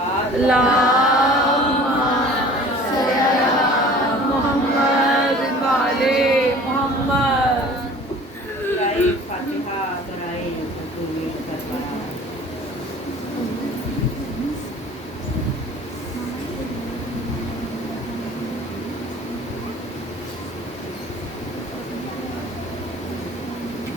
اللهم صل على محمد وعلى محمد. فاتحہ دعائے حضور کربلا.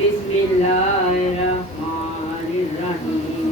بسم اللہ الرحمن الرحیم.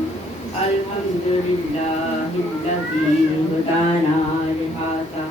الحمد للہ الذی ہدانا لہذا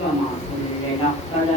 وما كنا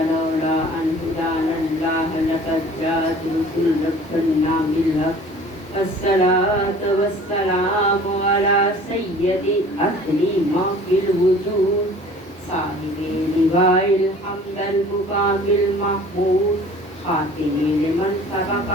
لولا ان هدانا اللہ لقد جاءت رسل ربنا بالحق. الصلاة والسلام على سید اہل ما فی الوجود صاحب لواء الحمد المقام المحمود خاتم لمن سبق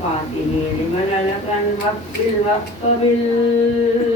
فاتح لمن لك الحق بالحق بالقاسم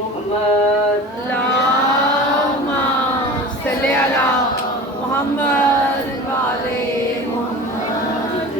محمد. اللهم صل على محمد وعلى محمد.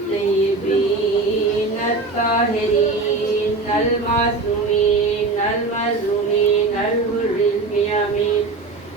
الطيبين الطاهرين المعصومين المظلومين الغر الميامين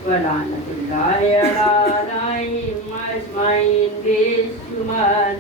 ولعنة الله على أعدائهم أجمعين بالشمال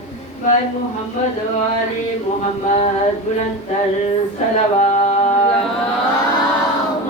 محمد وآل محمد بلند الصلوات. اللهم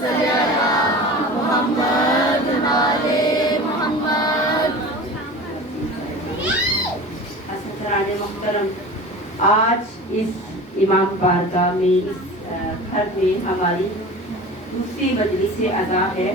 صل على محمد وعلى محمد. حضرات محترم، آج اس امام بارگاہ میں اس گھر میں ہماری دوسری مجلس عزا ہے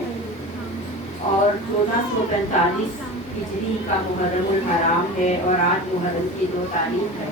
اور 1445 ہجری کا محرم الحرام ہے اور آج محرم کی 2 تاریخ ہے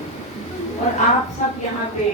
اور آپ سب یہاں پہ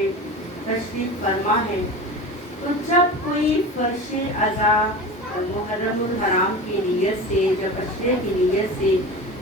تشریف فرما ہے. تو جب کوئی فرش عزا محرم الحرام کی نیت سے جب اشرے کی نیت سے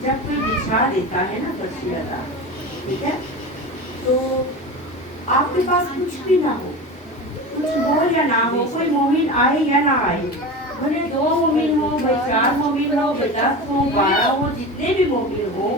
جب کوئی بچھا دیتا ہے نا فرش عزا، ٹھیک ہے، تو آپ کے پاس کچھ بھی نہ ہو، کچھ ہو یا نہ ہو، کوئی مومن آئے یا نہ آئے، بھلے 2 مومن ہو، بھائی 4 مومن ہو، بھائی 10 ہو، 12 ہو، جتنے بھی مومن ہو،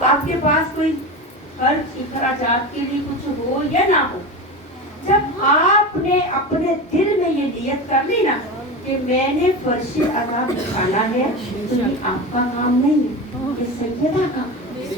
آپ کے پاس کوئی خرچ اخراجات کے لیے کچھ ہو یا نہ ہو، جب آپ نے اپنے دل میں یہ نیت کر لی نا کہ میں نے فرش عزا بچھانا ہے، تو یہ آپ کا کام نہیں ہے، یہ سیدہ کا.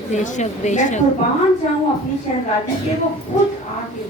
بے شک بے میں شک. قربان جاؤں اپنی شہزادی کے، وہ خود آ کے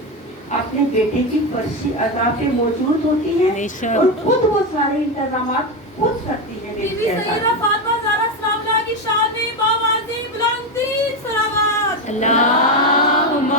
اپنے بیٹے کی فرش عزا پہ موجود ہوتی ہے اور خود وہ سارے انتظامات خود کرتی ہے. بی بی سیدہ فاطمہ زہرا سلام اللہ کی شان میں باوازی بلندی صلوات. اللهم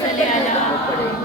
صل على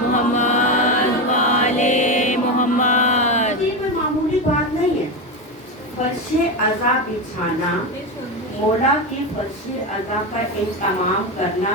محمد وعلى محمد. یہ کوئی معمولی بات نہیں ہے. فرش عزا بچھانا، مولا کی فرش عزا کا اہتمام کرنا.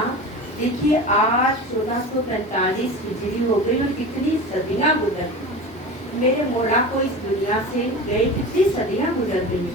دیکھیے آج 1445 ہجری ہو گئی اور کتنی صدیاں گزر گئی. میرے مولا کو اس دنیا سے گئے کتنی صدیاں گزر گئی،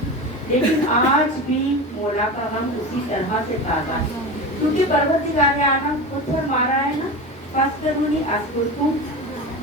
لیکن آج بھی مولا کا غم اسی طرح سے تازہ ہے، کیونکہ پروردگار عالم خود فرما رہا ہے نا، فاذکرونی اذکرکم،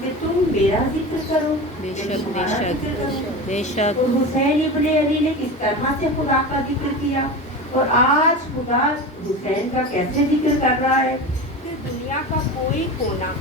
کہ تم میرا ذکر کرو، بے میں شک بے تمہارا شک ذکر کروں. بے شک. تو حسین ابن علی نے کس طرح سے خدا کا ذکر کیا اور آج خدا حسین کا کیسے ذکر کر رہا ہے کہ دنیا کا کوئی کونا،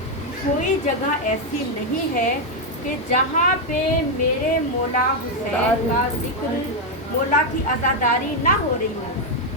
کوئی جگہ ایسی نہیں ہے کہ جہاں پہ میرے مولا حسین کا ذکر، مولا کی عزاداری نہ ہو رہی ہو.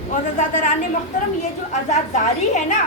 اور عزاداران محترم، یہ جو عزاداری ہے نا،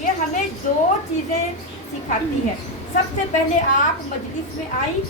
یہ ہمیں 2 چیزیں سکھاتی ہے. سب سے پہلے آپ مجلس میں آئی،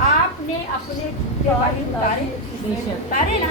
آپ نے اپنے جوتے والی اتارے نا،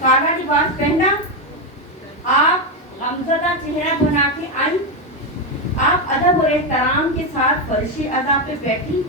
کالا لباس پہنا، آپ غمزدہ چہرہ بنا کے آئی، آپ ادب اور احترام کے ساتھ فرش عزا پہ بیٹھی.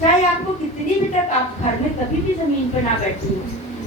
چاہے آپ کو کتنی بھی تک آپ گھر میں کبھی بھی زمین پہ نہ بیٹھی ہو،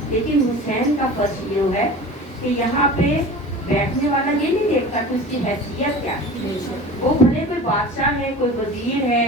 لیکن حسین کا فرض یہ ہے کہ یہاں پہ بیٹھنے والا یہ نہیں دیکھتا کہ اس کی حیثیت کیا ہے. وہ بھلے کوئی بادشاہ ہے، کوئی وزیر ہے،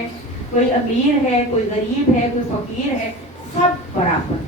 کوئی امیر ہے، کوئی غریب ہے، کوئی فقیر ہے، سب برابر.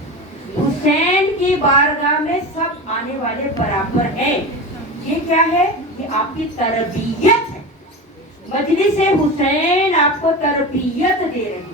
حسین کی بارگاہ میں سب آنے والے برابر ہیں. یہ کیا ہے؟ یہ آپ کی تربیت ہے. مجلس حسین آپ کو तरबियत दे रही है।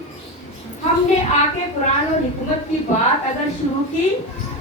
हमने आके कुरान और हिकमत की बात अगर शुरू की,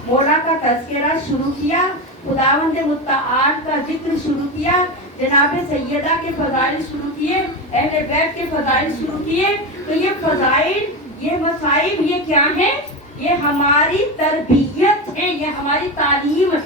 मौला का तज़किरा शुरू किया, खुदावंद मुत्तआल का जिक्र शुरू किया, जनाब सैयदा के फजाइल शुरू किए, अहले बैत के फजाइल शुरू किए, तो ये फजाइल, ये मसाइब, ये क्या है? ये हमारी तरबियत है, ये हमारी तालीम है,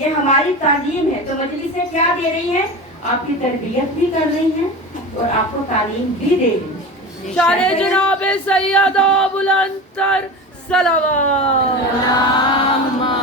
ये हमारी तालीम है। तो मजलिसें क्या दे रही है? आपकी तरबियत भी कर रही हैं और आपको तालीम भी दे रही है। शान जनाब सैयदा बुलंदतर सलावत। अल्लाहुम्मा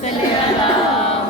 सल्ली अला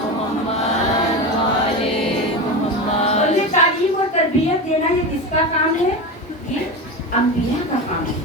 मुहम्मद व आले मुहम्मद। और ये तालीम और तरबियत देना ये किसका काम है? ये अंबिया का काम है।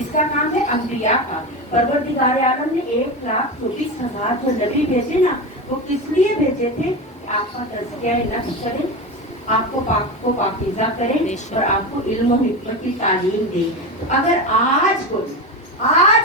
इसका काम है अंबिया का। परवरदिगार आलम ने 1,24,000 जो नबी भेजे ना, वो किस लिए भेजे थे? कि आपका तज़किया नफ्स करें, आपको पाकीज़ा करें और आपको इल्म और हिकमत की तालीम दें। तो अगर आज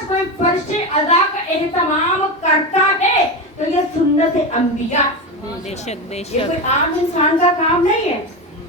कोई फर्श अदा का एहतमाम करता है तो ये सुन्नत अंबिया, बेशक ये बेशक कोई आम इंसान का काम नहीं है,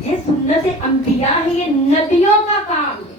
ये सुन्नत अंबिया है, ये नबियों का काम है।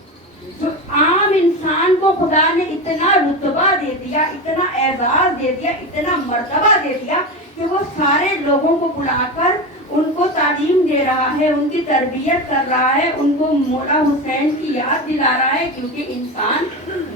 जो आम इंसान को खुदा ने इतना रुतबा दे दिया, इतना एजाज दे दिया, इतना मर्तबा दे दिया कि वो सारे लोगों को बुलाकर उनको तालीम दे रहा है, उनकी तरबियत कर रहा है, उनको मौला हुसैन की याद दिला रहा है। क्योंकि इंसान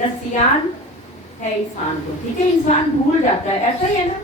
नसियान है इंसान को, ठीक है, इंसान भूल जाता है, ऐसा ही है ना।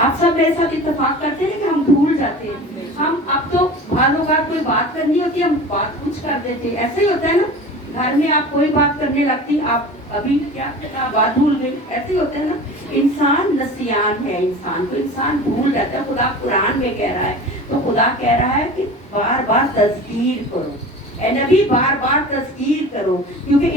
आप सब मेरे साथ इत्तेफाक करते हैं कि हम भूल जाते हैं। हम अब तो भालों का कोई बात करनी होती है, हम बात कुछ कर देते हैं, ऐसे ही होता है ना। घर में आप कोई बात करने लगती, आप अभी क्या बात भूल गई, ऐसे ही होता है ना। इंसान नसियान है, इंसान को इंसान भूल जाता है। खुदा कुरान में कह रहा है, तो खुदा कह रहा है कि बार बार तज़कीर करो, ए नबी बार बार तज़कीर करो, क्योंकि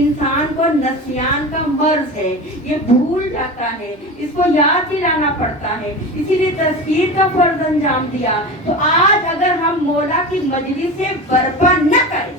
इंसान को नसियान का मर्ज है, ये भूल जाता है, इसको याद दिलाना पड़ता है, इसीलिए तज़कीर का फर्ज अंजाम दिया। तो आज अगर हम मौला की मजलिस से बर्पा न करें,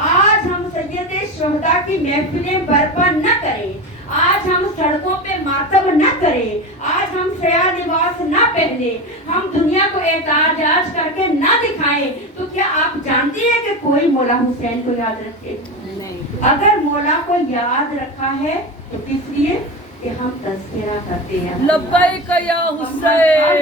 आज हम सैयदे शुहदा की महफिलें बर्पा न करें, आज हम सड़कों पे मातम न करें, आज हम सया लिबास न पहने, हम दुनिया को एहताजाज करके न दिखाएं, तो क्या आप जानती हैं कि कोई मौला हुसैन को याद रखे? नहीं। अगर मौला को याद रखा है तो किस लिए? कि हम तज़किरा करते हैं। लब्बैक या हुसैन,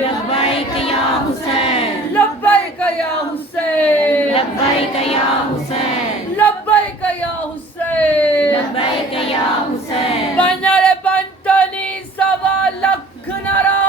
लब्बैक या हुसैन, लब्बैक या हुसैन, लब्बैक या हुसैन, लब्बैक या हुसैन, लब्बैक या हुसैन। बनरे बंतनी सवा लख नरा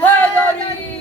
हैदरी,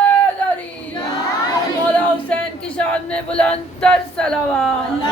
हैदरी। मौला हुसैन की शान में बुलंदतर सलावत।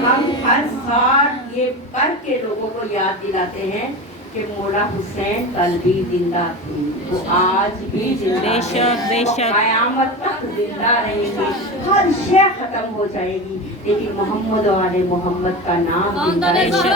हम हर साल ये करके लोगों को याद दिलाते हैं कि मौला हुसैन कल भी जिंदा थे, वो आज भी जिंदा हैं, बेशक, बेशक। वो क़यामत तक जिंदा रहेंगे। हर शय खत्म हो जाएगी, लेकिन मोहम्मद वाले मोहम्मद का नाम जिंदा रहेगा, उनका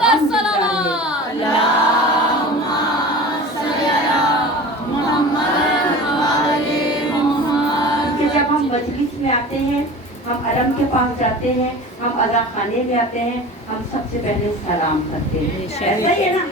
हम जिंदा रहेगा। कि जब हम मजलिस में आते हैं, हम अलम के पास जाते हैं, हम अज़ा खाने में आते हैं, हम सबसे पहले सलाम करते हैं, ऐसा ही है ना।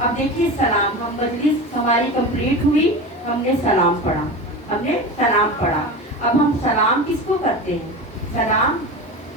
अब देखिए सलाम, हम मजलिस हमारी कंप्लीट हुई, हमने सलाम पढ़ा, हमने सलाम पढ़ा। अब हम सलाम किसको करते हैं?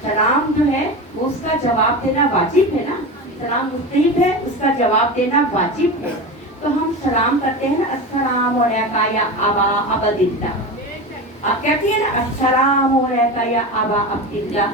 सलाम जो है वो उसका जवाब देना वाजिब है ना। सलाम मुस्तहिब है, उसका जवाब देना वाजिब है। तो हम सलाम करते हैं ना, अस्सलाम अलैका या अबा अबदिल्ला। आप कहती है ना अस्सलाम अलैका या अबा अब्दिल्ला।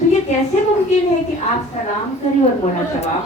तो ये कैसे मुमकिन है कि आप सलाम करें और मौला जवाब?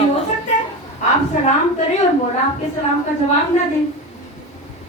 ये हो सकता है आप सलाम करें और मौला आपके सलाम का जवाब ना दे।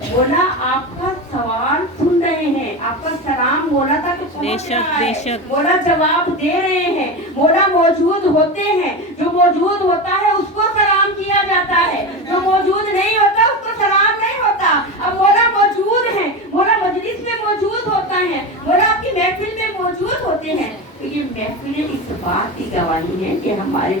मौला आपका सवाल सुन रहे हैं, आपका सलाम मौला तक पहुंच रहा है, बेशक। मौला जवाब दे रहे हैं, मौला मौजूद होते हैं। जो मौजूद होता है उसको सलाम किया जाता है, जो मौजूद नहीं होता उसको सलाम नहीं होता। अब मौला मौजूद है, मौला मजलिस में मौजूद होता है, मौला आपकी महफिल में मौजूद होते हैं। तो ये महफिलें इस बात की गवाही है कि हमारे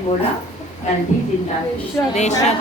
मौला कल भी जिंदा है, बेशक, आज भी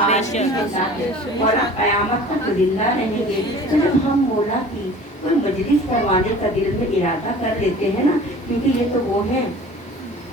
बेशक। जिंदा है, मौला क़यामत तक जिंदा रहेंगे। तो जब हम मौला की कोई मजलिस करवाने का दिल में इरादा कर लेते हैं ना, क्योंकि ये तो वो है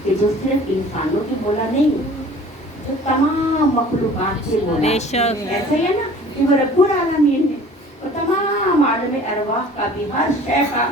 कि जो सिर्फ इंसानों की मौला नहीं, जो तमाम मखलूकात के मौला, बेशक। ऐसा ही है ना कि वो रब्बुल आलमीन है, वो तमाम अरवाह का भी, हर शय का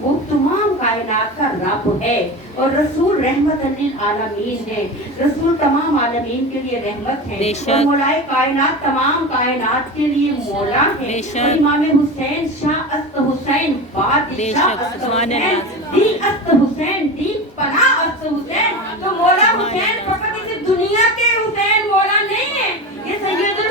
वो तमाम कायनात का रब है। और रसूल रहमत लिल आलमीन है, रसूल तमाम आलमीन के लिए रहमत है। बेशक। और मौलाए कायनात तमाम कायनात के लिए मौला है। बेशक। और इमाम हुसैन शाह अस्त हुसैन बादशाह बेशक, अस्त सुभान हुसैन अल्लाह। दी अस्त हुसैन दी पनाह अस्त हुसैन। तो मौला हुसैन फकत इस दुनिया के हुसैन मौला नहीं है, ये सैयदुल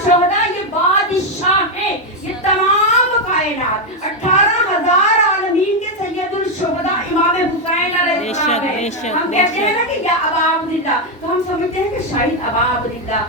शुहदा, ये बादशाह है, ये तमाम कायनात 18,000 आलमीन के सैयदुल शुहदा इमाम हुसैन अलैहिस्सलाम है। बेशक, हम कहते हैं ना कि या अबा अब्दुल्ला, तो हम समझते हैं कि शाहिद अबा अब्दुल्ला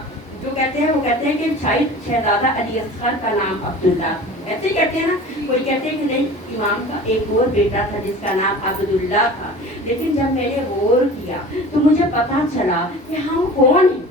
जो कहते हैं वो कहते हैं कि शाहिद शहजादा अली असगर का नाम अब्दुल्ला, ऐसे कहते हैं ना। कोई कहते हैं कि नहीं, इमाम का एक और बेटा था जिसका नाम अब्दुल्ला था। लेकिन जब मैंने गौर किया तो मुझे पता चला कि हम कौन हैं।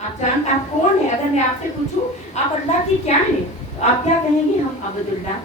आप कौन है? अगर मैं आपसे पूछूं आप अल्लाह की क्या है, तो आप क्या कहेंगे? हम अब्दुल्ला।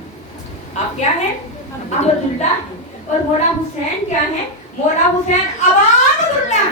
आप क्या है? अब्दुल्ला है। और मौला हुसैन क्या है? मौला हुसैन अब्दुल्ला।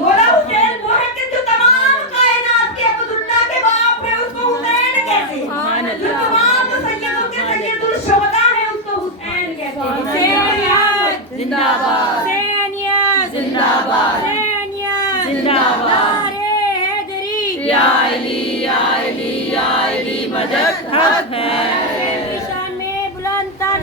मौला हुसैन वो है कि जो तमाम कायनात के अब्दुल्ला के बाप है, उसको हुसैन कहते हैं। जो तमाम सैयदों के सैयदुल शुहदा है, उसको हुसैन कहते हैं। हुसैनियत जिंदाबाद, हुसैनियत जिंदाबाद, हुसैनियत जिंदाबाद। नारे हैदरी या अली या अली या अली मदद हक है। शान में बुलंद तर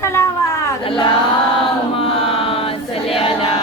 सलावत। अल्लाहुम्मा सल्ली अला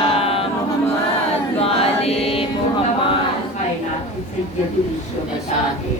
मुहम्मद व आले मुहम्मद। कायनात के सैयदुल शुहदा है,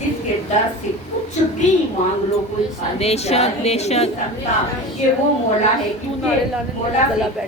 जिसके दर से कुछ भी मांग लो कोई खाली बेशक, जा नहीं बेशक। सकता। ये वो मौला है। क्योंकि मौला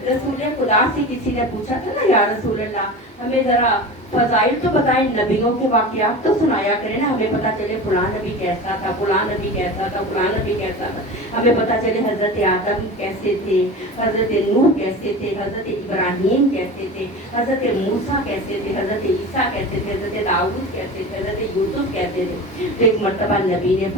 रसूल खुदा से किसी ने पूछा था ना, या रसूल अल्लाह हमें जरा फजाइल तो बताएं, नबियों के वाकयात तो सुनाया करें ना, हमें पता चले फलां नबी कैसा था, फलां नबी कैसा था, फलां नबी कैसा था। हमें पता चले हजरत आदम कैसे थे, हजरत नूह कैसे थे, हजरत इब्राहीम कैसे थे, हजरत मूसा कैसे थे, हजरत ईसा कैसे थे, हजरत दाऊद कैसे थे, हजरत यूसुफ कैसे थे। तो एक मर्तबा नबी ने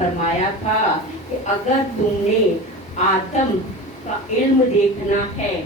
फरमाया था कि अगर तुमने आदम का इल्म देखना है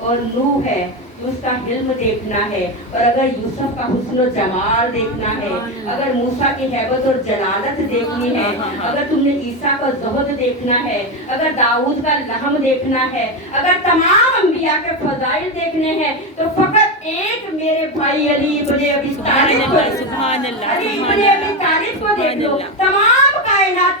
और नूह है तो उसका इल्म देखना है, और अगर यूसुफ का हुस्न जमाल देखना है, अगर मूसा की हैबत और जलालत देखनी है, अगर तुमने ईसा का ज़ुहद देखना है, अगर दाऊद का लहम देखना है, अगर तमाम अंबिया के फजाइल देखने हैं, तो फकत एक मेरे भाई अली इब्ने अबी तालिब को, सुभान अल्लाह, अली इब्ने अबी तालिब को देख लो। तमाम कायनात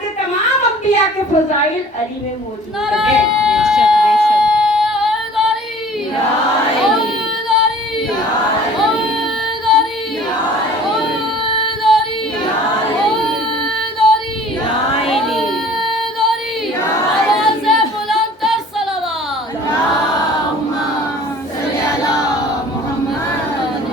के तमाम अंबिया के फजाइल अली में मौजूद है। बेशक, बेशक।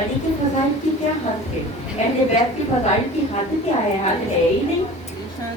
अली के फजाइल की क्या हद है? अहले बैत की फजाइल की हद क्या है? हद है ही नहीं,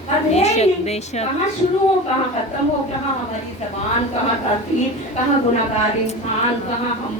हद है ही बेशक, नहीं। बेशक। कहाँ शुरू हो, कहाँ खत्म हो, कहाँ हमारी जबान, कहाँ तासीर, कहाँ गुनाहगार इंसान, कहाँ हम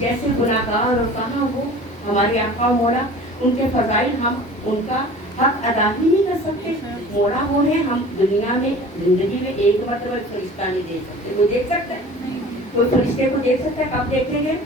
जैसे गुनाहगार, और कहाँ वो हमारे आका मौला। उनके फजाइल हम उनका हक अदा ही नहीं कर सकते। मौला वो है, हम दुनिया में जिंदगी में एक मरतबा फरिश्ता नहीं देख सकते। वो देख सकते हैं? कोई फरिश्ते को देख सकता है? कब देखेंगे?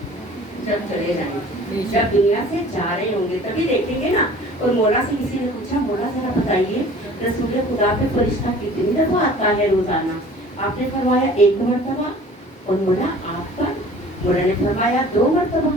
जब चले जाएंगे, जब दुनिया से जा रहे होंगे तभी देखेंगे ना। और मौला से किसी ने पूछा, मौला जरा बताइए रसूल खुदा पे फरिश्ता कितनी दफा आता है रोजाना? आपने फरमाया एक मरतबा। और मौला आप पर? मौला ने फरमाया 2 मरतबा।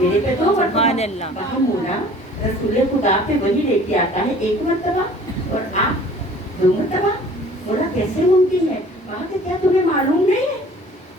मेरे पे 2 सुभान मरतबा। अल्लाह। कहा मौला रसूल खुदा पे वही लेके आता है 1 मरतबा और आप 2 मरतबा। मौला कैसे मुमकिन है? कहा कि क्या तुम्हें मालूम नहीं है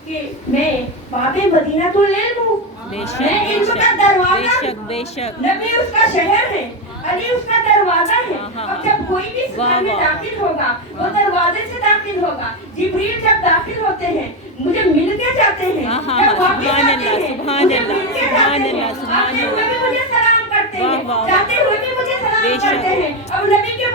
कि मैं बाबे मदीना तो ले लूं, बेशक, मैं इल्म का बेशक, दरवाजा, बेशक, बेशक। नबी उसका शहर है, अली उसका दरवाजा है। हाँ, अब जब कोई भी इस घर में वाह, वाह, दाखिल होगा वो दरवाजे से दाखिल होगा। जिब्रील जब दाखिल होते हैं मुझे मिल के जाते हैं, हाँ, हाँ, जब वापस सुभान आते अल्लाह, हैं सुभान मुझे अल्लाह, मिल के सुभान जाते अल्लाह, हैं। सुभान आते हुए भी अल्लाह। मुझे सलाम करते वाह, हैं, वाह, जाते हुए भी मुझे सलाम बेशक। करते हैं। अब नबी के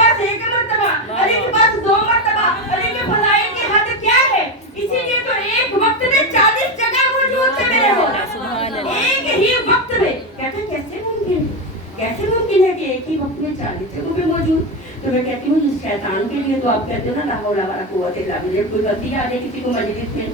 पास 1 मरतबा, वाह, अली के पास 2 मरतबा। अली के फज़ाइल की हद क्या है? इसीलिए तो एक वक्त में 40 जगह मौजूद थे मेरे हो, सुभान अल्लाह। एक ही वक्त में। कहते कैसे मुमकिन है? कैसे मुमकिन है कि एक ही वक्त में 40 जगहों पे मौजूद? तो मैं कहती हूँ जिस शैतान के लिए तो आप कहते हो ना ला हौला वला कुव्वत इल्ला बिल्लाह। कोई गलती आ जाए किसी को मजलिस में,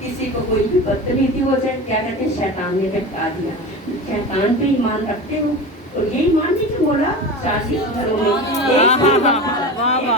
किसी को कोई भी बदतमीजी हो जाए, क्या कहते हैं? शैतान ने बहका दिया। शैतान पे ईमान रखते हो? और यही मान लीजिए मौला 40 घरों में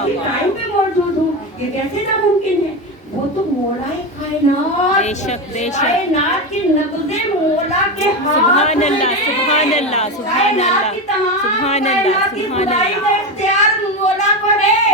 एक टाइम पे मौजूद हूँ, ये कैसे नामुमकिन है? वो तो मौला कायनात, बेशक बेशक, कायनात की नब्ज़े मौला के हाथ सुभान अल्लाह में है। सुभान अल्लाह सुभान कायनात अल्लाह की तमाम सुभान अल्लाह कायनात की सुभान खुदाई अल्लाह। का इख्तियार मौला को है,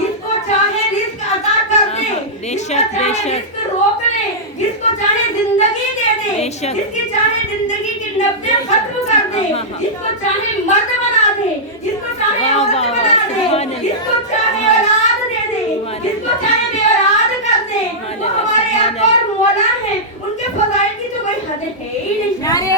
जिसको चाहे रिस्क अता कर दे, बेशक, जिसको चाहे बेशक। रिस्क रोक ले, जिसको चाहे जिंदगी दे दे, बेशक। जिसकी चाहे जिंदगी की नब्ज़ें खत्म कर दे, जिसको चाहे मर्द बना दे, जिसको चाहे वाह, औरत वाह, बना वाह, दे, सुभान अल्लाह। जिसको चाहे औलाद दे दे, सुभान जिसको चाहे बेऔलाद कर दे, सुभान वो अल्लाह, हमारे सुभान आका और मौला हैं, उनके फज़ाइल की तो कोई हद है ही नहीं। नारे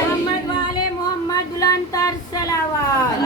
मोहम्मद वाले मोहम्मद बुलंद तर सलावत।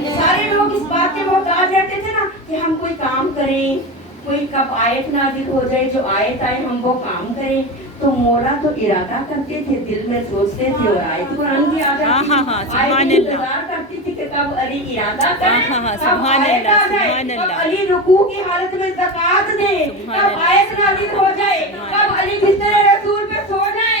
सारे लोग इस बात के मोहताज रहते थे ना कि हम कोई काम करें, कोई कब आयत नाजिल हो जाए, जो आयत आए हम वो काम करें। तो मौला तो इरादा करते थे, दिल में सोचते थे और आयत कुरान की आ जाती थी। आयत सुभान इंतजार करती थी कि कब अली इरादा करें, कब सुभान आयत अल्लाह, आ जाए, सुभान कब अल्लाह। अली रुकू की हालत में ज़कात दे, सुभान कब अल्लाह। आयत नाजिल हो जाए, कब अली बिस्तर रसूल पे सो जाए,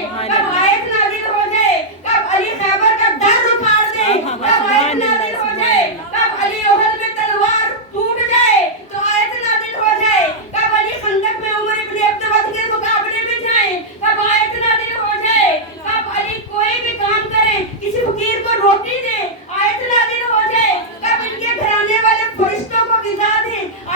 सुभान कब अल्लाह। आयत नाजिल हो जाए, कब अली खैबर का दर्द उखाड़ दे, कब आयत सुभान नाजिल अल्लाह, हो सुभान जाए, अल्लाह। कब अली ओहद में तलवार टूट जाए तो आयत नाजिल हो जाए, कब अली खंदक में उमर इब्न अब्दुल के मुकाबले में जाए, कब आयत नाजिल हो जाए, कब अली कोई भी काम करे, किसी फकीर को रोटी दे, आयत नाजिल हो जाए, कब इनके घराने वाले फरिश्तों को गिज़ा दे,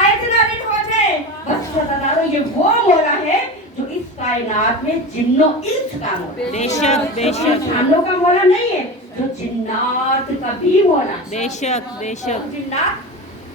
आयत नाजिल हो जाए। बस बता दो, ये वो मौला है जो इस कायनात में जिन्नों इंस का मौला है। बेशक बेशक इंसानों का मौला नहीं है, जो जिन्नात का भी मौला है। बेशक बेशक, जिन्नात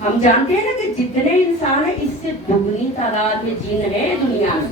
हम जानते हैं ना कि जितने इंसान है इससे दुगनी तादाद में जिन है दुनिया में।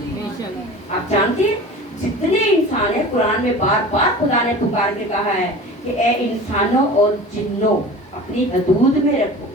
आप जानते हैं जितने इंसान है, कुरान में बार बार खुदा ने पुकार के कहा है कि ए इंसानों और जिन्नों अपनी हदूद में रखो,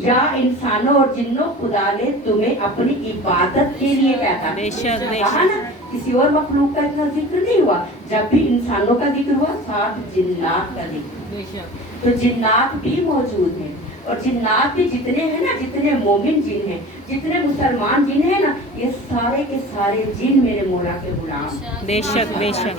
या इंसानों और जिन्नों खुदा ने तुम्हें अपनी इबादत के लिए पैदा बेशक, कहा ना, किसी और मखलूक का इतना जिक्र नहीं हुआ। जब भी इंसानों का जिक्र हुआ साथ जिन्नात का जिक्र, तो जिन्नात भी मौजूद हैं। और जिन्नात भी जितने हैं ना, जितने मोमिन जिन हैं, जितने मुसलमान जिन हैं ना, ये सारे के सारे जिन मेरे मौला के गुलाम। बेशक बेशक,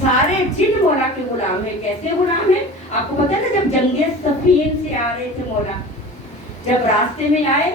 सारे जिन मौला के गुलाम है। कैसे गुलाम है? आपको पता है ना, जब जंगे सफीन से आ रहे थे मौला, जब रास्ते में आए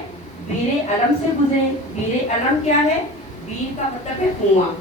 बीरे अलम से गुजरे। बीरे अलम क्या है? बीर का मतलब है कुआं,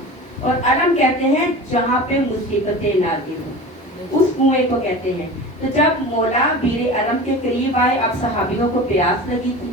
और अलम कहते हैं जहाँ पे मुसीबतें नाज़िल हो, उस कुएं को कहते हैं। तो जब मौला बीरे अलम के करीब आए, अब सहाबियों को प्यास लगी थी,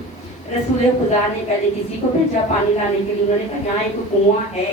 रसूल खुदा ने पहले किसी को भेजा पानी लाने के लिए। उन्होंने कहा यहाँ एक कुआं है,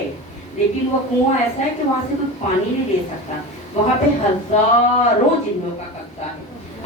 लेकिन वो कुआं ऐसा है कि वहाँ से कोई पानी नहीं ले सकता, वहाँ पे हजारों जिन्नों का कब्जा है।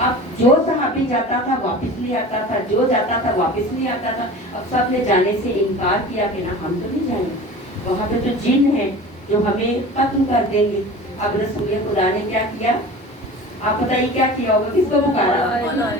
अब जो सहाबी जाता था वापस नहीं आता था, जो जाता था वापस नहीं आता था। अब सब ने जाने से इनकार किया कि ना हम तो नहीं जाएंगे, वहाँ पे तो जिन है जो हमें खत्म कर देंगे। अब रसूल खुदा ने क्या किया? आप बताइए क्या किया होगा? किसको पुकारा होगा?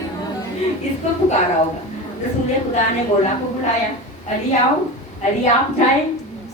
किसको पुकारा होगा? रसूल खुदा ने मौला को बुलाया, अली आओ, अली आप जाए,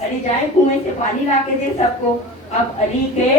अली जाए कुएं से पानी ला के दे सबको। अब अली के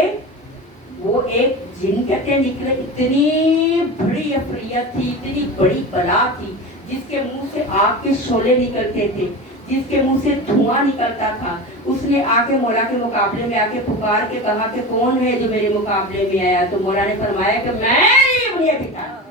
वो एक जिन कहते निकले, इतनी बड़ी अफरियत थी, इतनी बड़ी बला थी, जिसके मुंह से आग के शोले निकलते थे, जिसके मुंह से धुआं निकलता था। उसने आके मौला के मुकाबले में आके पुकार के कहा कि कौन है जो मेरे मुकाबले में आया? तो मौला ने फरमाया कि मैं इब्न अबी तालिब,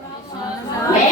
मैं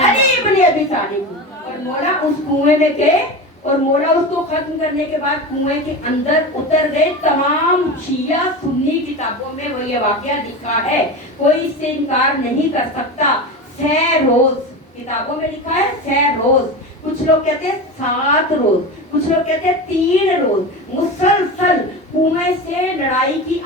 अली इब्न अबी तालिब हूँ। और मौला उस कुएं में गए, और मौला उसको खत्म करने के बाद कुएं के अंदर उतर गए। तमाम शिया सुन्नी किताबों में वो ये वाकया लिखा है, कोई इससे इनकार नहीं कर सकता। 6 रोज किताबों में लिखा है, 6 रोज, कुछ लोग कहते हैं 7 रोज, कुछ लोग कहते हैं 3 रोज मुसलसल कुएं से लड़ाई की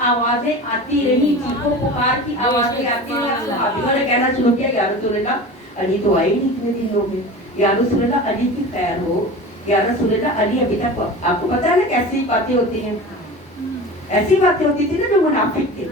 आवाजें आती रही, चीखों पुकार की आवाजें आती रही। सहाबियों ने कहना शुरू किया, या रसूलल्लाह, अली तो आए नहीं इतने दिन हो गए, या रसूलल्लाह अली की खैर हो, या रसूलल्लाह अली अभी तक। आपको पता है ना कैसी बातें होती हैं, ऐसी बातें होती थी ना जो मुनाफिक थे।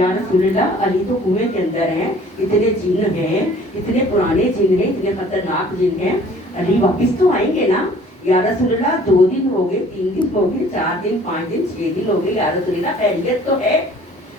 या रसूलल्लाह अली तो कुएं के अंदर हैं, इतने जिन हैं, इतने पुराने जिन हैं, इतने खतरनाक जिन हैं, अली वापिस तो आएंगे ना? या रसूलल्लाह 2 दिन हो गए, 3 दिन हो गए, 4 दिन, 5 दिन, 6 दिन हो गए, या रसूलल्लाह खैरियत तो है,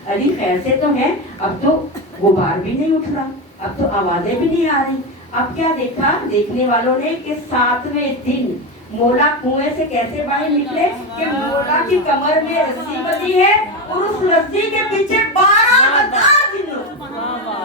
अली खैर से तो है। अब तो गुबार भी नहीं उठ रहा, अब तो आवाजें भी नहीं आ रही। अब क्या देखा देखने वालों ने कि 7वें दिन मोला कुएं से कैसे बाहर निकले कि मोला की कमर में रस्सी बंधी है और उस रस्सी के पीछे 12,000 जिन्नों,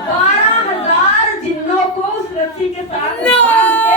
12,000 जिन्नों को उस रस्सी के साथ बांध के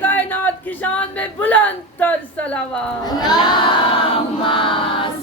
कायनात की शान में बुलंद तर सलावत। अल्लाहुम्मा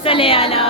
सल्ली अला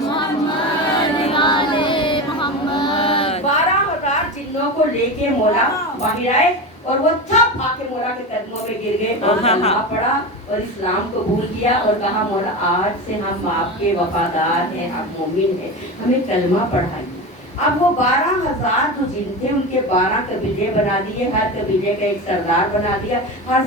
मुहम्मद वाले मुहम्मद। 12,000 जिन्नों को लेके मोला बाहर आए और वो सब आके मोला के कदमों में गिर गए और कलमा पड़ा और इस्लाम कबूल किया और कहा मोला आज से हम आपके वफादार हैं, हम मोमिन हैं, हमें कलमा पढ़ाइए। अब वो 12,000 जो जिन थे उनके 12 कबीले बना दिए, हर कबीले का एक सरदार बना दिया, हर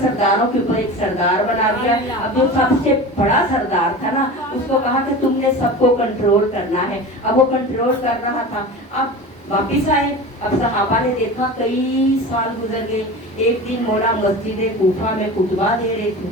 सरदारों के ऊपर एक सरदार बना दिया। अब जो सबसे बड़ा सरदार था ना उसको कहा कि तुमने सबको कंट्रोल करना है। अब वो कंट्रोल कर रहा था। अब वापिस आए, अब सहाबा ने देखा कई साल गुजर गए। एक दिन मौला मस्जिद कूफा में खुतबा दे रहे थे,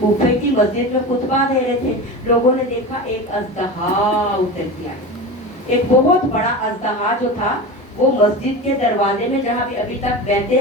कूफे की मस्जिद में खुतबा दे रहे थे। लोगों ने देखा एक अजदहा उतर के आया, एक बहुत बड़ा अजदहा जो था वो मस्जिद के दरवाजे में जहाँ भी अभी तक बैठे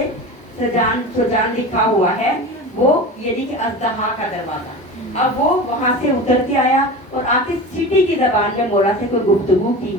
सुजान लिखा हुआ है वो यानी कि अजदहा का दरवाजा। अब वो वहां से उतर के आया और आके सिटी की जबान में मौला से कोई गुफ्तगू की।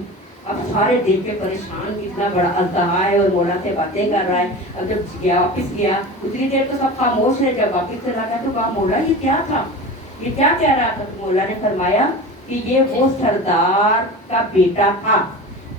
अब सारे देख के परेशान, कितना बड़ा अजदहा है और मौला से बातें कर रहा है। अब जब गया वापिस गया उतनी देर तो सब खामोश है। जब वापिस चला गया तो कहा मौला ये क्या था, ये क्या कह रहा था? तो मौला ने फरमाया कि ये वो सरदार का बेटा था,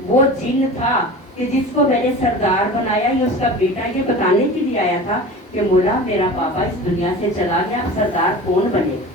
वो जिन था कि जिसको मैंने सरदार बनाया, ये उसका बेटा। ये बताने के लिए आया था कि मौला मेरा पापा इस दुनिया से चला गया, अब सरदार कौन बनेगा?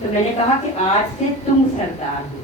तो मैंने कहा कि आज से तुम सरदार हो।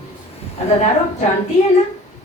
अज़ादारों आप जानती है ना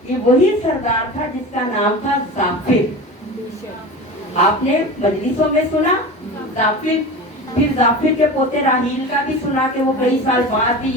ये वही सरदार था जिसका नाम था जाफिर। आपने मजलिसों में सुना जाफिर। फिर जाफिर के पोते राहील का भी सुना कि वो कई साल बाद भी,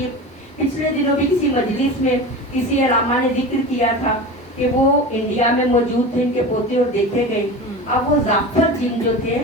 पिछले दिनों भी किसी मजलिस में किसी अलामा ने जिक्र किया था कि वो इंडिया में मौजूद थे, इनके पोते और देखे गए। अब वो जाफर जिन जो थे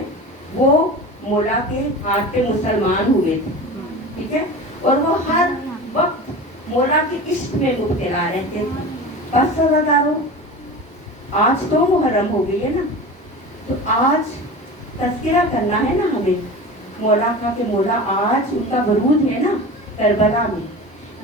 वो मौला के हाथ पे मुसलमान हुए थे, ठीक है, और वो हर वक्त मौला के इश्क में मुब्तला रहते थे। बस सदादारों आज तो मुहर्रम हो गई है ना, तो आज तज़किरा करना है ना हमें मौला का कि मौला आज उनका वरूद है ना करबला में,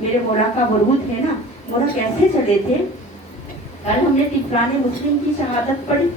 मेरे मौला का वरूद है ना। मौला कैसे चले थे? कल हमने तिफराने मुस्लिम की शहादत पढ़ी,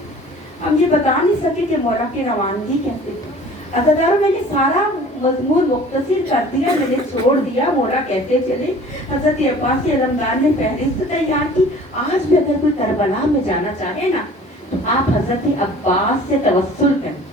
हम ये बता नहीं सके कि मौला की रवानगी कैसे थी। अज़ादारों मैंने सारा मजमून मुख्तसर कर दिया, मैंने छोड़ दिया मौला कैसे चले। हज़रत अब्बास अलमदार ने फहरिस्त तैयार की। आज भी अगर कोई करबला में जाना चाहे ना तो आप हज़रत अब्बास से तवस्सुल करें,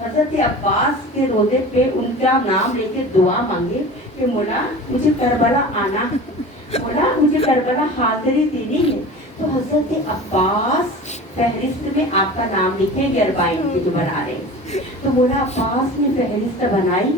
हज़रत अब्बास के रोज़े पे उनका नाम लेके दुआ मांगे कि मौला मुझे करबला आना, मौला मुझे करबला हाज़िरी देनी है। तो हज़रत अब्बास फहरिस्त में आपका नाम लिखेंगे अरबाइन की जो बना रहे हैं। तो मौला अब्बास ने फहरिस्त बनाई,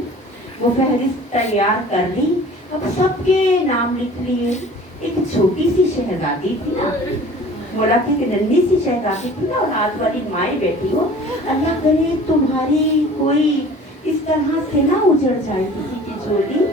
वो फहरिस्त तैयार कर ली। अब सबके नाम लिख लिए। एक छोटी सी शहजादी थी ना, मौला की एक नन्ही सी शहजादी थी ना, और हाथ वाली माए बैठी हो। अल्लाह करे तुम्हारी कोई इस तरह से ना उजड़ जाए किसी की जोड़ी,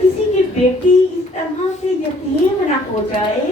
किसी की बेटी इस तरह से यतीम ना हो जाए,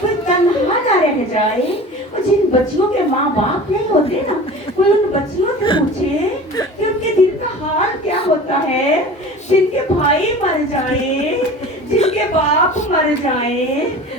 कोई तन्हा ना रह जाए। और जिन बच्चियों के माँ बाप नहीं होते ना, कोई उन बच्चियों से पूछे कि उनके दिल का हाल क्या होता है, जिनके भाई मर जाए, जिनके बाप मर जाए।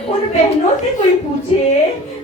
उन बहनों से कोई पूछे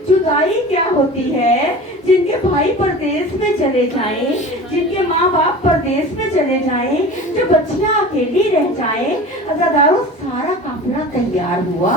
जुदाई क्या होती है, जिनके भाई परदेश में चले जाएं, जिनके माँ बाप परदेश में चले जाएं, जो बच्चियां अकेली रह जाएं। अज़ादारों सारा काफिला तैयार हुआ,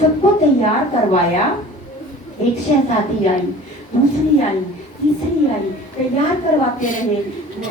सबको तैयार करवाया। एक शहजादी आई, दूसरी आई, तीसरी आई, तैयार करवाते रहे,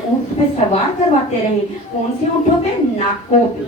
ऊंट पे सवार करवाते रहे। कौन से ऊँटों पे? नाकों पे।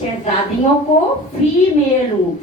शहजादियों को फीमेल ऊँट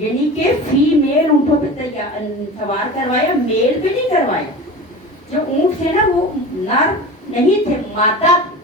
यानी कि फीमेल ऊँटों पे तैयार सवार करवाया, मेल पे नहीं करवाया। जो ऊँट थे ना वो नर नहीं थे, मादा थे।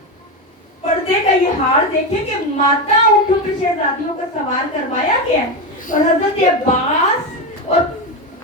पर्दे का ये हाल देखिए कि माता ऊँटों पे शहजादियों को सवार करवाया गया। और हजरत अब्बास और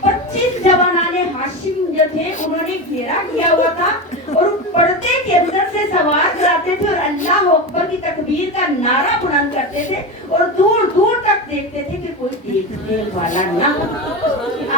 25 जवानाने हाशिम जो थे उन्होंने घेरा किया हुआ था और पर्दे के अंदर से से सवार कराते थे और अल्लाह अकबर की तकबीर का नारा बुलंद करते थे और दूर दूर तक देखते थे कि कोई देखने वाला ना हो।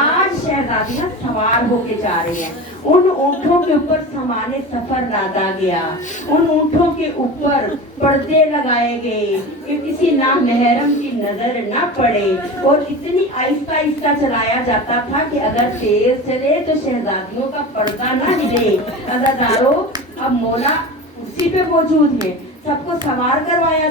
आज शहजादियां सवार होके जा रही हैं, उन ऊँटों के ऊपर सामाने सफर लादा गया, उन ऊँटों के ऊपर पर्दे लगाए गए कि किसी नामहरम की नजर न पड़े और इतनी आहिस्ता आहिस्ता चलाया जाता था कि अगर तेज चले तो शहजादियों का पर्दा न हिले। अज़ादारों, अब मौला कुर्सी पे मौजूद है, सबको सवार करवाया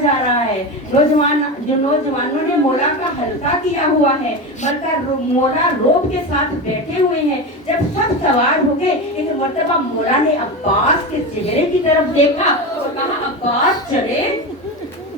जा रहा है। नौजवानों ने मौला का हल्का किया हुआ है, बल्कि मौला रोब के साथ बैठे हुए हैं। जब सब सवार हो गए, एक मर्तबा मौला ने अब्बास के चेहरे की तरफ देखा और कहा, अब्बास चले।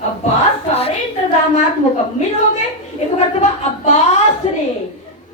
अब्बास, सारे इंतजामात मुकम्मिल हो गए। एक मर्तबा अब्बास ने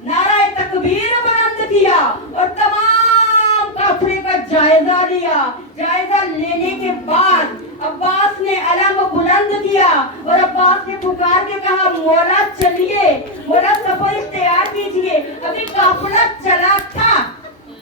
नारा तकबीर बुलंद किया और तमाम काफिले का जायजा लिया। जायजा लेने के बाद अब्बास ने अलम बुलंद किया और अब्बास ने पुकार के कहा, मौला चलिए, मौला सफर इख्तियार कीजिए। अभी काफिला चला था,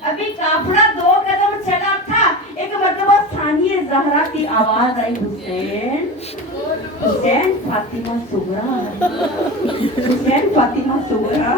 अभी काफिला 2 कदम चला था, एक मर्तबा सानिया ज़हरा की आवाज आई, हुसैन, हुसैन फातिमा सुगरा, हुसैन फातिमा सुगरा।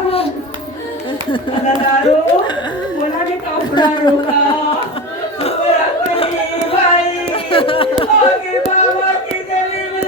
अज़ादारों, मौला ने काफिला रोका, भाई आगे बाबा की गली में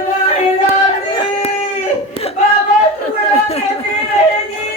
बाबा सुगरा कैसी रहेगी,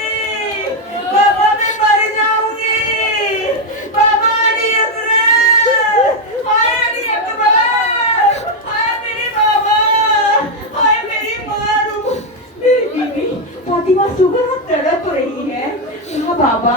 बाबा मैं मर जाऊंगी, बाबा अली अकबर, हाय अली अकबर, हाय मेरी बाबा, हाय मेरी मारू। मेरी बीवी फातिमा सुगरा तड़प रही है। बाबा,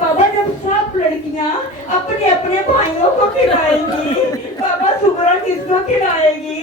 बाबा जब सब लड़कियां अपने अपने भाइयों को खिलाएंगी, बाबा सुगरा किसको खिलाएगी?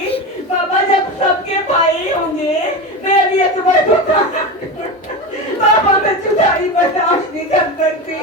बाबा जब सबके भाई होंगे, मैं अली अकबर को खाना बाबा मैं जुदाई बर्दाश्त नहीं कर सकती।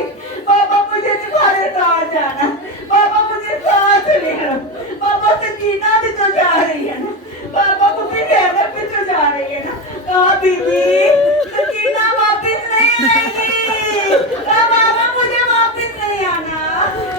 बाबा मुझे तुम्हारे साथ जाना, बाबा मुझे साथ ले लो। बाबा सकीना भी तो जा रही है ना, बाबा को भी रहमत भी तो जा रही है ना। कहा बीबी सकीना वापिस नहीं आएगी, बाबा मुझे वापिस नहीं आना,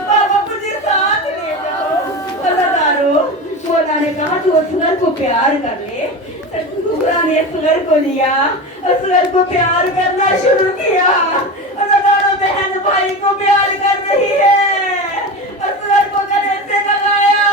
बाबा मुझे साथ ले जाओ। अज़ादारों, मौला ने कहा तू असगर को प्यार कर ले। सुगरा ने असगर को लिया, असगर को प्यार करना शुरू किया। अज़ादारों, बहन भाई को प्यार कर रही है, असगर को गले से लगाया।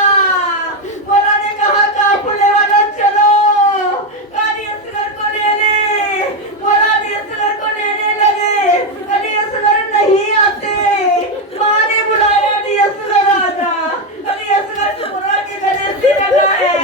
मौला ने कहा काफिले वालों चलो, काली असगर को ले ले। मौला अली असगर को लेने लगे, अली असगर नहीं आते। माँ ने बुलाया, अली असगर आजा, अली असगर सुगरा के गले से लगा है।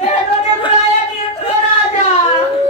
बहनों ने बुलाया, अली असगर आजा,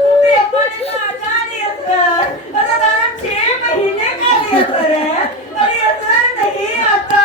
मम्मी अब्बा ने कहा आजा अली असगर। अज़ादारों, 6 महीने का अली असगर है, अली असगर नहीं आता।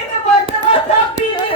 एक मर्तबा सब बीवी